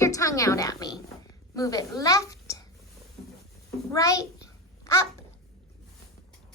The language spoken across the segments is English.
your tongue out at me. Move it left, right, up.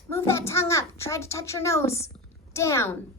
Move that tongue up. Try to touch your nose. Down.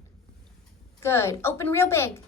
Good. Open real big.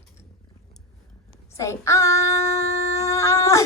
Say, ah.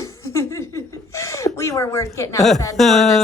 We were worth getting out of bed for this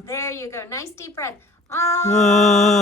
morning. There you go. Nice deep breath. Ah.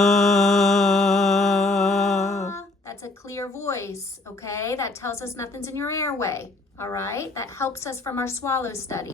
That's a clear voice, okay? That tells us nothing's in your airway, all right? That helps us from our swallow study.